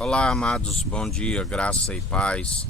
Olá, amados, bom dia, graça e paz.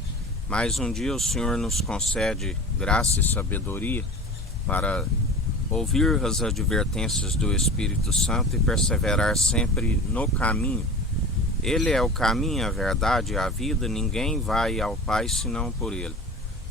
Mais um dia o Senhor nos concede graça e sabedoria para ouvir as advertências do Espírito Santo e perseverar sempre no caminho. Ele é o caminho, a verdade e a vida, ninguém vai ao Pai senão por Ele,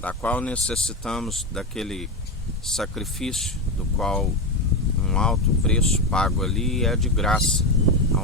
da qual necessitamos daquele sacrifício, do qual um alto preço pago ali é de graça,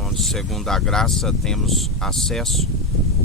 onde segundo a graça temos acesso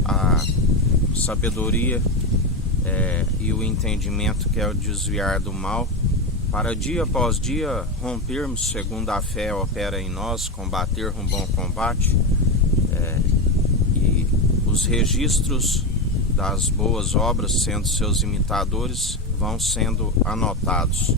à sabedoria e o entendimento, que é o desviar do mal, para dia após dia rompermos segundo a fé opera em nós, combater um bom combate, e os registros das boas obras, sendo seus imitadores, vão sendo anotados,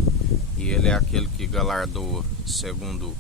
e Ele é aquele que galardoa segundo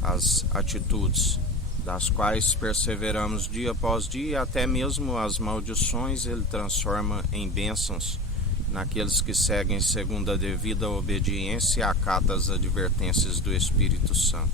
as atitudes, das quais perseveramos dia após dia, e até mesmo as maldições Ele transforma em bênçãos naqueles que seguem segundo a devida obediência e acata as advertências do Espírito Santo.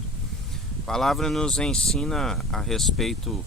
A palavra nos ensina a respeito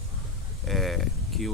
que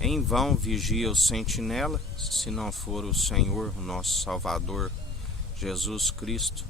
em vão vigia o sentinela, se não for o Senhor, o nosso Salvador, Jesus Cristo,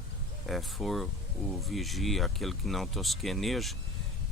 for o vigia, aquele que não tosqueneja,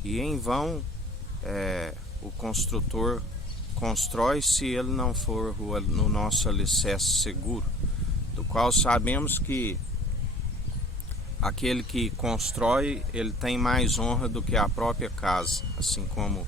e em vão o construtor constrói se ele não for no nosso alicerce seguro, do qual sabemos que aquele que constrói, ele tem mais honra do que a própria casa, assim como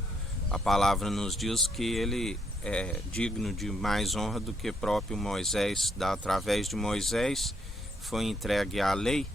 a palavra nos diz que ele é digno de mais honra do que próprio Moisés. Através de Moisés foi entregue a lei,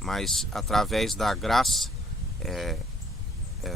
mas através da graça,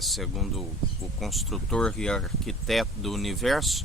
segundo o construtor e arquiteto do universo,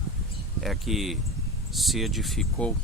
é que se edificou,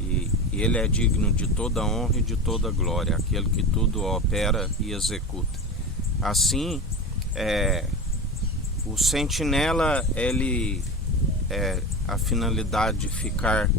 e ele é digno de toda honra e de toda glória, aquele que tudo opera e executa. Assim, o sentinela, ele a finalidade de ficar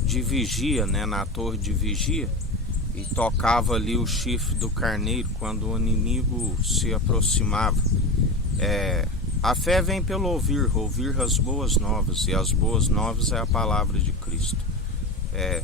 de vigia, na torre de vigia, e tocava ali o chifre do carneiro quando o inimigo se aproximava. A fé vem pelo ouvir as boas novas, e as boas novas é a palavra de Cristo.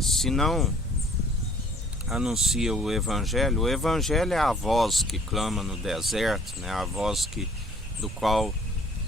Se não anuncia o Evangelho é a voz que clama no deserto, a voz do qual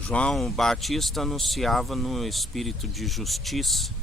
João Batista anunciava no espírito de justiça.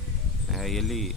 Ele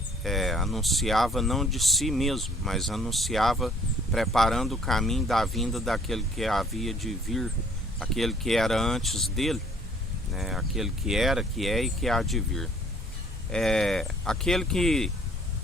anunciava não de si mesmo, mas anunciava preparando o caminho da vinda daquele que havia de vir, aquele que era antes dele, aquele que era, que é e que há de vir. Aquele que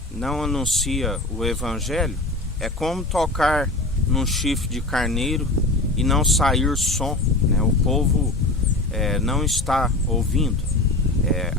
não anuncia o Evangelho é como tocar num chifre de carneiro e não sair som. O povo não está ouvindo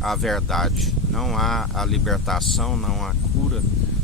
a verdade, não há a libertação, não há cura,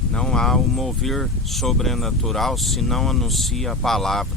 não há o mover sobrenatural se não anuncia a palavra.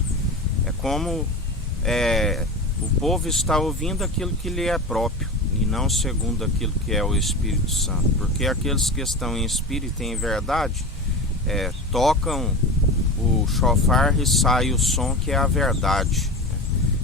É como o povo está ouvindo aquilo que lhe é próprio e não segundo aquilo que é o Espírito Santo, porque aqueles que estão em espírito e em verdade tocam o chofar e sai o som, que é a verdade,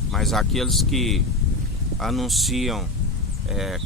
mas aqueles que anunciam,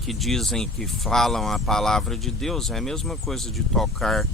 que dizem que falam a palavra de Deus, é a mesma coisa de tocar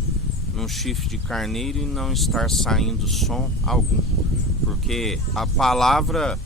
num chifre de carneiro e não estar saindo som algum, porque a palavra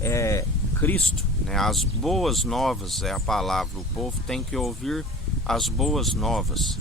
é Cristo, as boas novas é a palavra. O povo tem que ouvir as boas novas,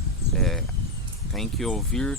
tem que ouvir,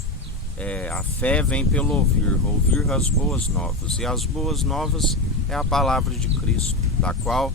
a fé vem pelo ouvir as boas novas, e as boas novas é a palavra de Cristo, da qual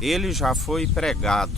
ele já foi pregado,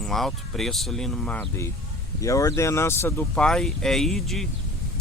um alto preço ali no madeiro. E a ordenança do Pai é ide,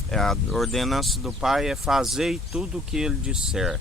a ordenança do Pai é fazei tudo o que ele disser,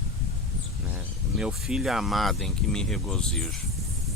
meu filho amado em que me regozijo.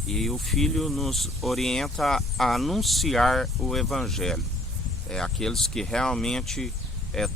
E o Filho nos orienta a anunciar o Evangelho. Aqueles que realmente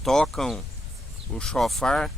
tocam o chofar,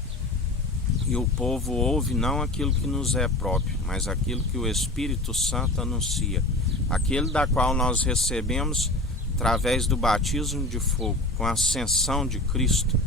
e o povo ouve não aquilo que nos é próprio, mas aquilo que o Espírito Santo anuncia, aquele da qual nós recebemos através do batismo de fogo, com a ascensão de Cristo,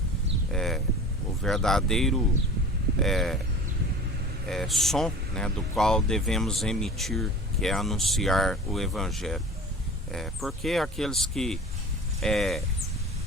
o verdadeiro som, do qual devemos emitir, que é anunciar o Evangelho. Porque aqueles que,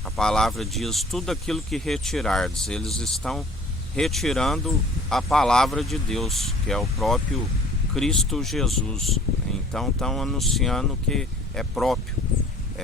a palavra diz, tudo aquilo que retirardes, eles estão retirando a palavra de Deus, que é o próprio Cristo Jesus. Então estão anunciando que é próprio,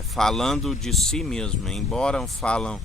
falando de si mesmo, embora falam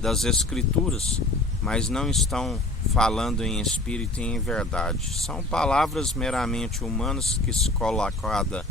das Escrituras, mas não estão falando em espírito e em verdade. São palavras meramente humanas que, se colocada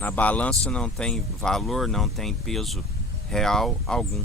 na balança, não tem valor, não tem peso real algum.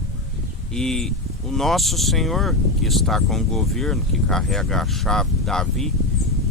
E o nosso Senhor, que está com o governo, que carrega a chave de Davi,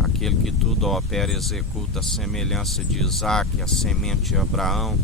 aquele que tudo opera e executa, a semelhança de Isaac, a semente de Abraão,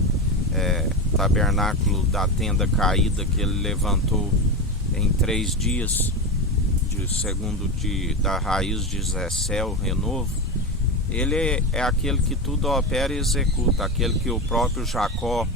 tabernáculo da tenda caída que ele levantou em 3 dias, segundo da raiz de Zessé, o renovo. Ele é aquele que tudo opera e executa, aquele que o próprio Jacó,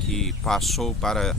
que passou para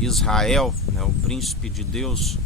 Israel, né, o príncipe de Deus,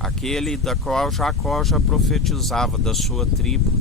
aquele da qual Jacó já profetizava, da sua tribo,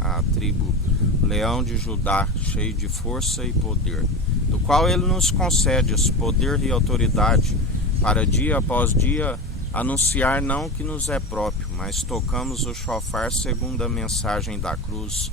a tribo Leão de Judá, cheio de força e poder, do qual ele nos concede esse poder e autoridade para dia após dia anunciar não o que nos é próprio, mas tocamos o chofar segundo a mensagem da cruz.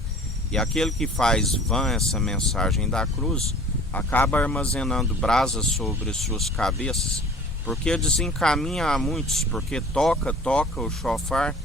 E aquele que faz vã essa mensagem da cruz acaba armazenando brasas sobre suas cabeças, porque desencaminha a muitos, porque toca o chofar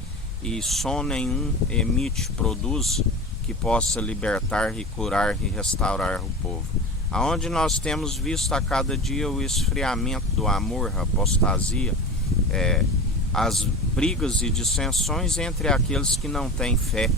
e som nenhum emite, produz, que possa libertar e curar e restaurar o povo. Aonde nós temos visto a cada dia o esfriamento do amor, a apostasia, as brigas e dissensões entre aqueles que não têm fé,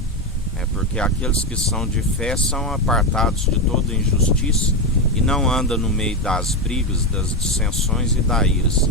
porque aqueles que são de fé são apartados de toda injustiça e não andam no meio das brigas, das dissensões e das iras.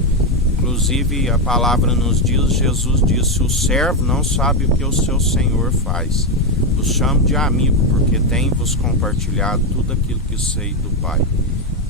Inclusive a palavra nos diz, Jesus disse, o servo não sabe o que o seu Senhor faz. Os chamo de amigo, porque tenho-vos compartilhado tudo aquilo que sei do Pai.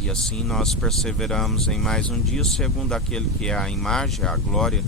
E assim nós perseveramos em mais um dia, segundo aquele que é a imagem, a glória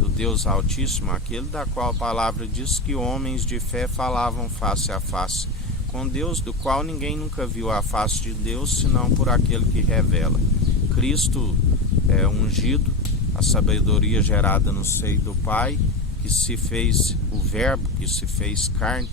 do Deus Altíssimo, aquele da qual a palavra diz que homens de fé falavam face a face com Deus, do qual ninguém nunca viu a face de Deus, senão por aquele que revela. Cristo é ungido, a sabedoria gerada no seio do Pai, que se fez o Verbo, que se fez carne,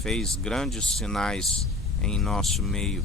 fez grandes sinais em nosso meio,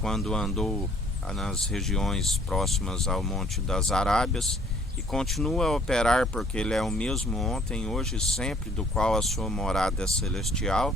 quando andou nas regiões próximas ao Monte das Arábias, e continua a operar, porque ele é o mesmo ontem, hoje e sempre, do qual a sua morada é celestial,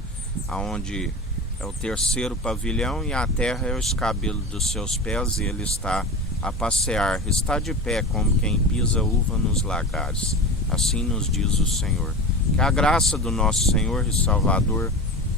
aonde é o terceiro pavilhão e a terra é o escabelo dos seus pés, e ele está a passear, está de pé como quem pisa uva nos lagares. Assim nos diz o Senhor. Que a graça do nosso Senhor e Salvador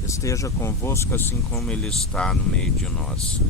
esteja convosco, assim como ele está no meio de nós.